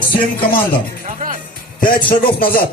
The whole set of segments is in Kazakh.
Всем командам 5 шагов назад.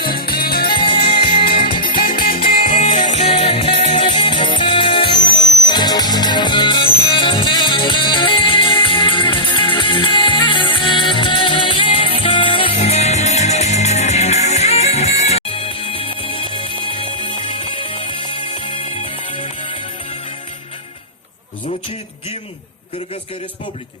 Звучит гимн Кыргызской Республики.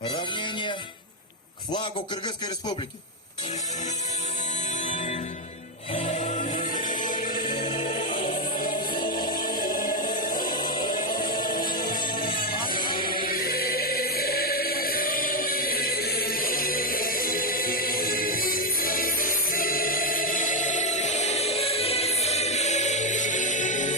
Равнение к флагу Кыргызской Республики.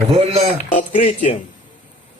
Вольно открытием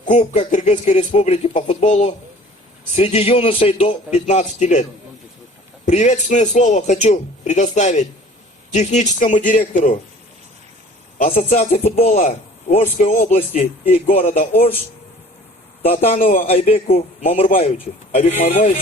Кубка Кыргызской Республики по футболу среди юношей до 15 лет. Приветственное слово хочу предоставить техническому директору Ассоциации футбола Ошской области и города Ош Татанову Айбеку Мамырбаевичу. Айбек Мамырбаевич.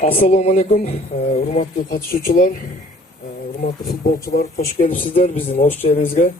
Ассаламу алейкум, урматтуу катышуучулар, урматтуу футболчулар, кош келипсиздер биздин Ош жерибизге.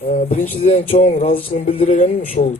Биринчиден чоң ыраазычылыгымды билдирем, ушул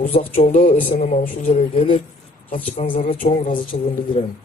узак жолдо эсен аман ушул жерге келип катышканыңыздарга чоң ыраазычылыгымды билдирем.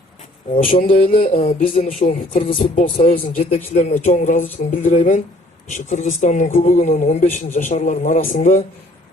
Ошондой эле биздин ушул Кыргыз футбол союзунун жетекчилерине чоң ыраазычылыгымды билдирем. Ушу Кыргызстандын кубогунун 15 жашарлардын арасында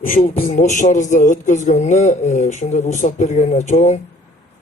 ушул биздин Ош шаарыбызда өткөзгөнүнө ушундай уруксат бергенине чоң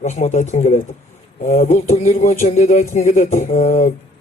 рахмат айткым келет. Бул турнир боюнча эмне деп айткым келет?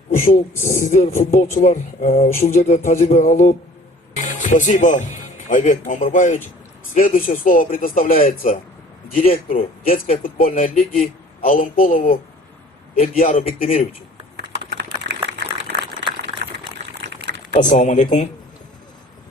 Ушул сиздер футболчулар ушул жерде тажрыйба алып. Спасибо, Айбек Мамырбаевич. Следующее слово предоставляется директору детской футбольной лиги Алымполову Эльяру Бектемировичу. Ассаламу алейкум.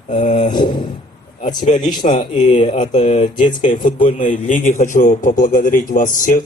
От себя лично и от детской футбольной лиги хочу поблагодарить вас всех,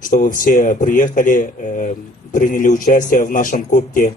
что вы все приехали, приняли участие в нашем кубке.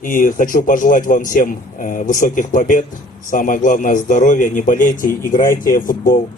И хочу пожелать вам всем высоких побед. Самое главное — здоровья, не болейте, играйте в футбол.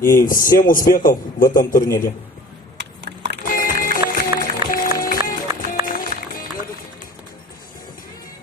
И всем успехов в этом турнире.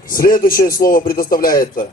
Следующее слово предоставляется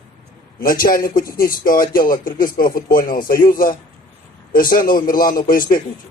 начальнику технического отдела Кыргызского футбольного союза Эшенову Мирлану Боеспековичу.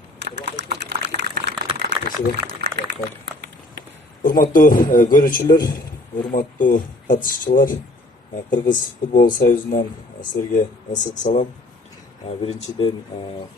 Спасибо. Урматтуу көрүүчүлөр, урматтуу катышчылар, Кыргыз футбол союзунан силерге ысык салам. Биринчиден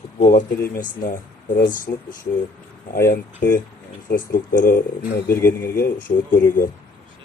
футбол академиясына ыраазычылык ушу аянтты инфраструктураны бергениңерге ушу өткөрүүгө.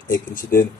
Экинчиден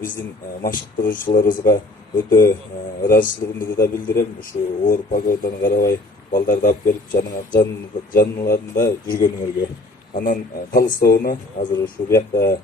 биздин машыктыруучуларыбызга өтө ыраазычылыгымды да билдирем. Ушу оор погоданы карабай балдарды алып келип жаныңарында жүргөнүңөргө. Анан калыстабына азыр ушу биякта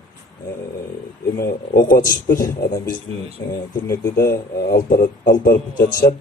эме окуп атышыптыр. Анан биздин турнирди да алып барып жатышат.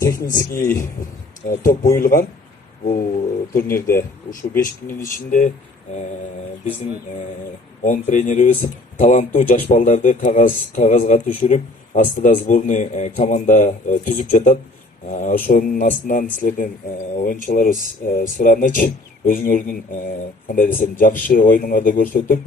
Технический топ коюлган бул турнирде. Ушу 5 күнүн ичинде биздин 10 тренерибиз таланттуу жаш балдарды кагазга түшүрүп, астыда сборный команда түзүп жатат. Ошонун астынан силердин оюнчуларыбыз Сураныч өзүңөрдүн кандай десем жакшы оюнуңарды көрсөтүп,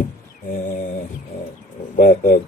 баягы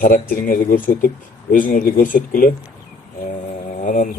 характериңерди көрсөтүп, өзүңөрдү көрсөткүлө. Анан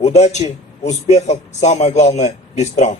Удачи, успехов, самое главное, без травм.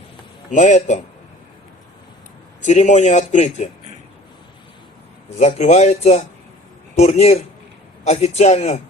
На этом церемония открытия закрывается, турнир официально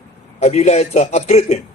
объявляется открытым.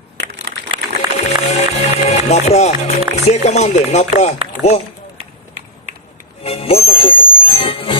Направо, все команды направо. Можно кто-то?